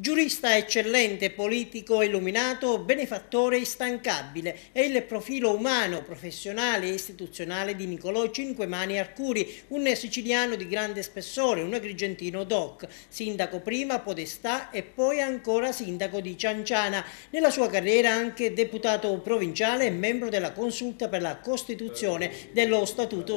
Giurista eccellente, politico illuminato, benefattore instancabile è il profilo umano, professionale e istituzionale di Nicolò Cinquemani Arcuri, un siciliano di grande spessore, un agrigentino doc, sindaco prima, podestà e poi ancora sindaco di Cianciana. Nella sua carriera anche deputato provinciale e membro della Consulta per la Costituzione dello Statuto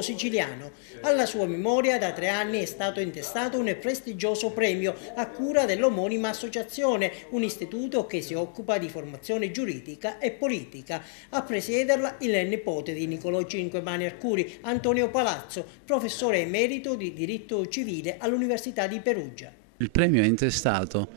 siciliano. Alla sua memoria da 3 anni è stato intestato un prestigioso premio a cura dell'omonima associazione, un istituto che si occupa di formazione giuridica e politica. A presiederla il nipote di Nicolò Cinquemani Arcuri, Antonio Palazzo, professore emerito di diritto civile all'Università di Perugia. Il premio è intestato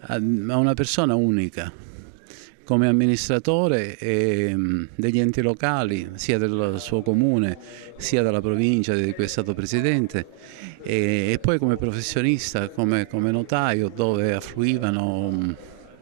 a una persona unica, come amministratore degli enti locali, sia del suo comune, sia della provincia di cui è stato presidente, e poi come professionista, come notaio, dove affluivano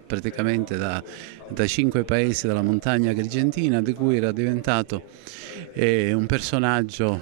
praticamente da 5 paesi della montagna agrigentina, di cui era diventato un personaggio,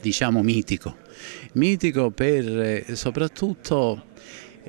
diciamo, mitico per soprattutto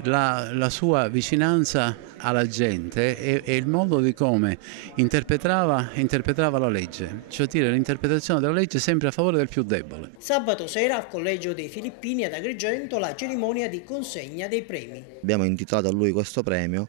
la sua vicinanza alla gente e il modo di come interpretava la legge, cioè dire l'interpretazione della legge sempre a favore del più debole. Sabato sera al Collegio dei Filippini ad Agrigento la cerimonia di consegna dei premi. Abbiamo intitolato a lui questo premio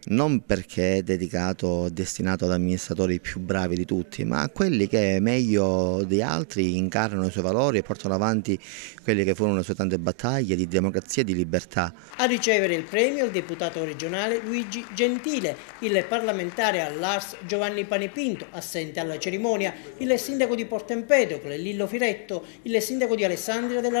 non perché è destinato ad amministratori più bravi di tutti, ma a quelli che meglio di altri incarnano i suoi valori e portano avanti quelle che furono le sue tante battaglie di democrazia e di libertà. A ricevere il premio il deputato regionale Luigi Gentile, il parlamentare all'Ars Giovanni Panepinto, assente alla cerimonia, il sindaco di Porto Empedocle Lillo Firetto, il sindaco di Alessandria della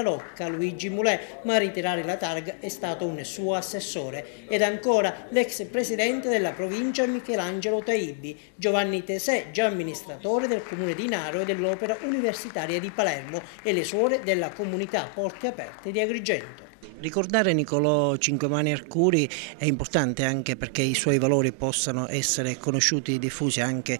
Rocca Luigi Mulè, ma a ritirare la targa è stato un suo assessore. Ed ancora l'ex presidente della provincia Michelangelo Taibbi, Giovanni Tesè, già amministratore del comune di Naro e dell'Opera Universitaria di Palermo, e le suore della comunità Porte Aperte di Agrigento. Ricordare Nicolò Cinquemani Arcuri è importante anche perché i suoi valori possano essere conosciuti e diffusi anche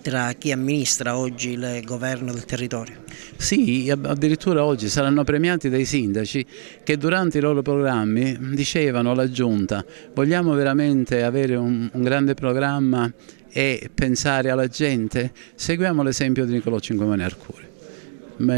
tra chi amministra oggi il governo del territorio. Sì, addirittura oggi saranno premiati dai sindaci che durante i loro programmi dicevano alla Giunta: vogliamo veramente avere un grande programma e pensare alla gente? Seguiamo l'esempio di Nicolò Cinquemani Arcuri.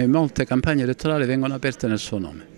Molte campagne elettorali vengono aperte nel suo nome.